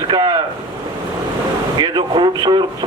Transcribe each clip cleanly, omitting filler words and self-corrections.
आज का ये जो खूबसूरत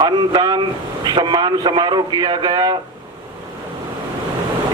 अन्नदान सम्मान समारोह किया गया,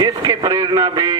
इसकी प्रेरणा भी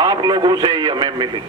आप लोगों से ही हमें मिली।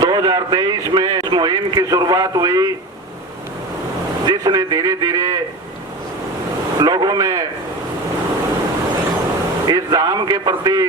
2023 में इस मुहिम की शुरुआत हुई, जिसने धीरे धीरे लोगों में इस धाम के प्रति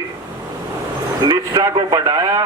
निष्ठा को बढ़ाया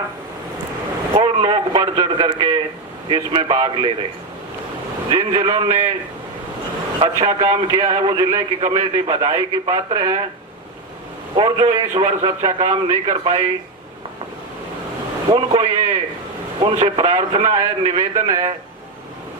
और लोग बढ़ चढ़ करके इसमें भाग ले रहे। जिन जिलों ने अच्छा काम किया है वो जिले की कमेटी बधाई की पात्र हैं, और जो इस वर्ष अच्छा काम नहीं कर पाई उनको ये उनसे प्रार्थना है, निवेदन है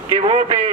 कि वो भी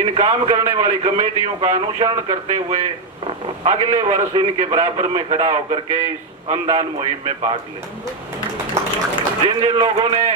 इन काम करने वाली कमेटियों का अनुसरण करते हुए अगले वर्ष इनके बराबर में खड़ा होकर के इस अन्नदान मुहिम में भाग ले। जिन जिन लोगों ने,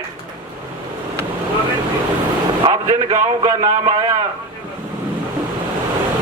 अब जिन गांव का नाम आया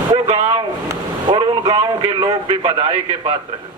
वो गांव और उन गांवों के लोग भी बधाई के पात्र हैं,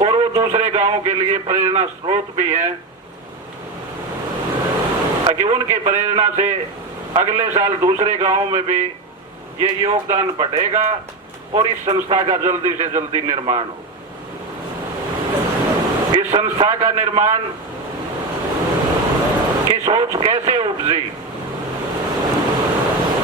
और वो दूसरे गांवों के लिए प्रेरणा स्रोत भी हैं, ताकि उनकी प्रेरणा से अगले साल दूसरे गांवों में भी ये योगदान बढ़ेगा और इस संस्था का जल्दी से जल्दी निर्माण हो। इस संस्था का निर्माण की सोच कैसे उपजी?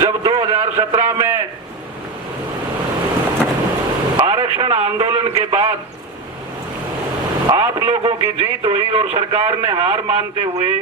जब 2017 में आरक्षण आंदोलन के बाद आप लोगों की जीत हुई और सरकार ने हार मानते हुए,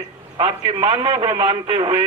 आपकी मांगों को मानते हुए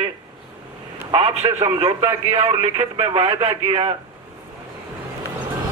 आपसे समझौता किया और लिखित में वायदा किया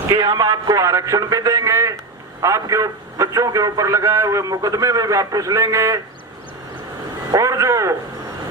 कि हम आपको आरक्षण भी देंगे, आपके बच्चों के ऊपर लगाए हुए मुकदमे भी वापस लेंगे, और जो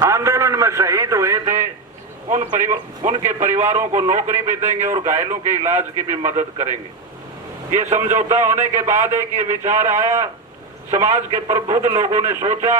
आंदोलन में शहीद हुए थे उनके परिवारों को नौकरी भी देंगे और घायलों के इलाज की भी मदद करेंगे। ये समझौता होने के बाद एक ये विचार आया, समाज के प्रबुद्ध लोगों ने सोचा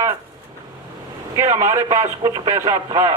कि हमारे पास कुछ पैसा था,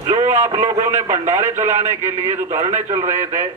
जो आप लोगों ने भंडारे चलाने के लिए जो धरने चल रहे थे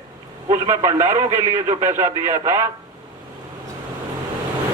उसमें भंडारों के लिए जो पैसा दिया था,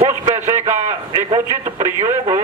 उस पैसे का एक उचित प्रयोग हो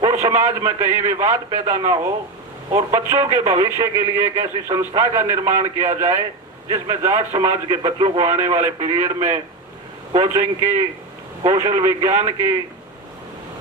और समाज में कहीं विवाद पैदा ना हो, और बच्चों के भविष्य के लिए एक ऐसी संस्था का निर्माण किया जाए जिसमें जाट समाज के बच्चों को आने वाले पीरियड में कोचिंग की, कौशल विज्ञान की,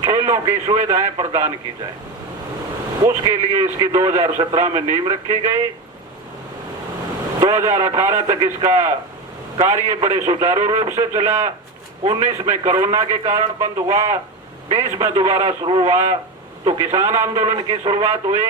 खेलों की सुविधाएं प्रदान की जाए। उसके लिए इसकी 2017 में नींव रखी गई। 2018 तक इसका कार्य बड़े सुचारू रूप से चला। 19 में कोरोना के कारण बंद हुआ, 20 में दोबारा शुरू हुआ तो किसान आंदोलन की शुरुआत हुई।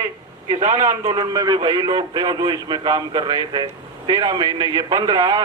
किसान आंदोलन में भी वही लोग थे जो इसमें काम कर रहे थे। 13 महीने ये बंद रहा।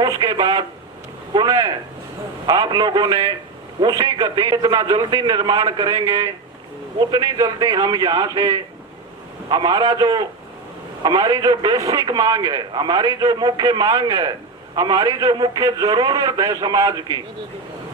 उसके बाद पुनः आप लोगों ने उसी गति, इतना जल्दी निर्माण करेंगे उतनी जल्दी हम यहाँ से हमारी जो बेसिक मांग है, हमारी जो मुख्य मांग है, हमारी जो मुख्य जरूरत है समाज की,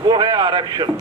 वो है आरक्षण।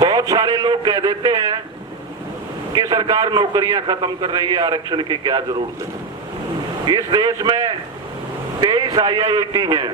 बहुत सारे लोग कह देते हैं कि सरकार नौकरियां खत्म कर रही है, आरक्षण की क्या जरूरत है। इस देश में 23 IIT हैं,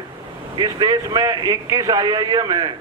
इस देश में 21 IIM हैं,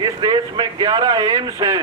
इस देश में 11 एम्स हैं,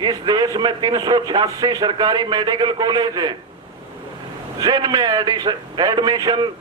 इस देश में 386 सरकारी मेडिकल कॉलेज हैं, जिनमें एडमिशन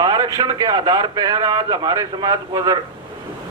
आरक्षण के आधार पर है। आज हमारे समाज को अगर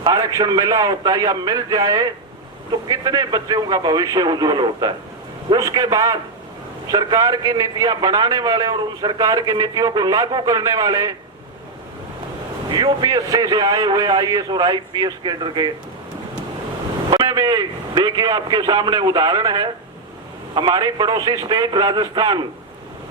आरक्षण मिला होता या मिल जाए तो कितने बच्चों का भविष्य उज्जवल होता है। उसके बाद सरकार की नीतियां बनाने वाले और उन सरकार की नीतियों को लागू करने वाले UPSC से आए हुए IAS और IPS कैडर के हमें भी देखिए, आपके सामने उदाहरण है। हमारी पड़ोसी स्टेट राजस्थान,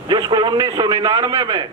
जिसको 1999 में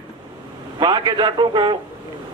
वहां के जाटों को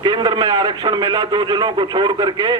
केंद्र में आरक्षण मिला 2 जिलों को छोड़ करके,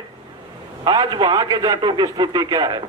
आज वहां के जाटों की स्थिति क्या है।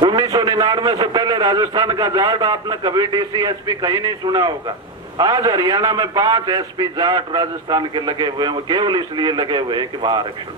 1999 से पहले राजस्थान का जाट आपने कभी DC SP कहीं नहीं सुना होगा। आज हरियाणा में 5 SP जाट राजस्थान के लगे हुए हैं, केवल इसलिए लगे हुए हैं कि वहां आरक्षण।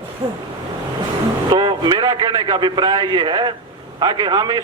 तो मेरा कहने का अभिप्राय ये है कि हम इस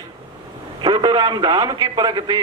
छोटूराम धाम की प्रगति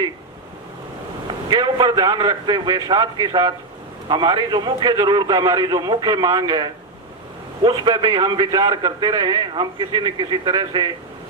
के ऊपर ध्यान रखते हुए साथ के साथ हमारी जो मुख्य जरूरत है, हमारी जो मुख्य मांग है, उस पर भी हम विचार करते रहे। हम किसी न किसी तरह से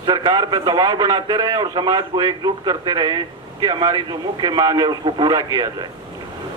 सरकार पे दबाव बनाते रहें और समाज को एकजुट करते रहें कि हमारी जो मुख्य मांग है उसको पूरा किया जाए।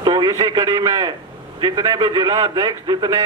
तो इसी कड़ी में जितने भी जिला अध्यक्ष, जितने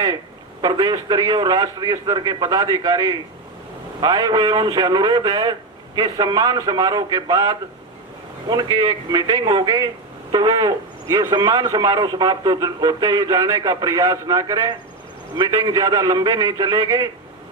प्रदेश स्तरीय और राष्ट्रीय स्तर के पदाधिकारी आए हुए, उनसे अनुरोध है कि सम्मान समारोह के बाद उनकी एक मीटिंग होगी, तो वो ये सम्मान समारोह समाप्त होते ही जाने का प्रयास ना करें। मीटिंग ज्यादा लंबी नहीं चलेगी,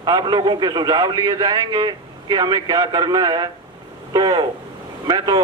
आप लोगों के सुझाव लिए जाएंगे कि हमें क्या करना है। तो मैं तो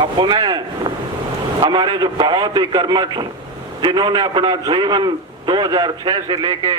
अपने हमारे जो बहुत ही कर्मठ, जिन्होंने अपना जीवन 2006 से लेके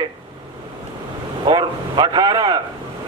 और 18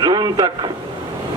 जून तक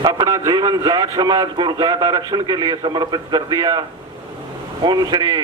अपना जीवन जाट समाज को जाट आरक्षण के लिए समर्पित कर दिया, उन श्री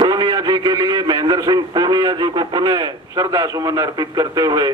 पूनिया जी के लिए, महेंद्र सिंह पूनिया जी को पुनः श्रद्धा सुमन अर्पित करते हुए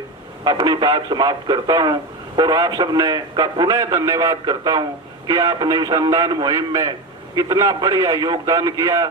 अपनी बात समाप्त करता हूं और आप सबने का पुनः धन्यवाद करता हूं कि आपने इस अनुदान मुहिम में इतना बढ़िया योगदान किया।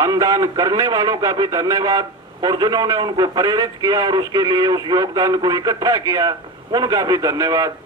अनुदान करने वालों का भी धन्यवाद और जिन्होंने उनको प्रेरित किया और उसके लिए उस योगदान को इकट्ठा किया, उनका भी धन्यवाद।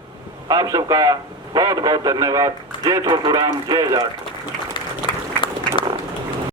आप सबका बहुत बहुत धन्यवाद। जय छोटूराम, जय जाट।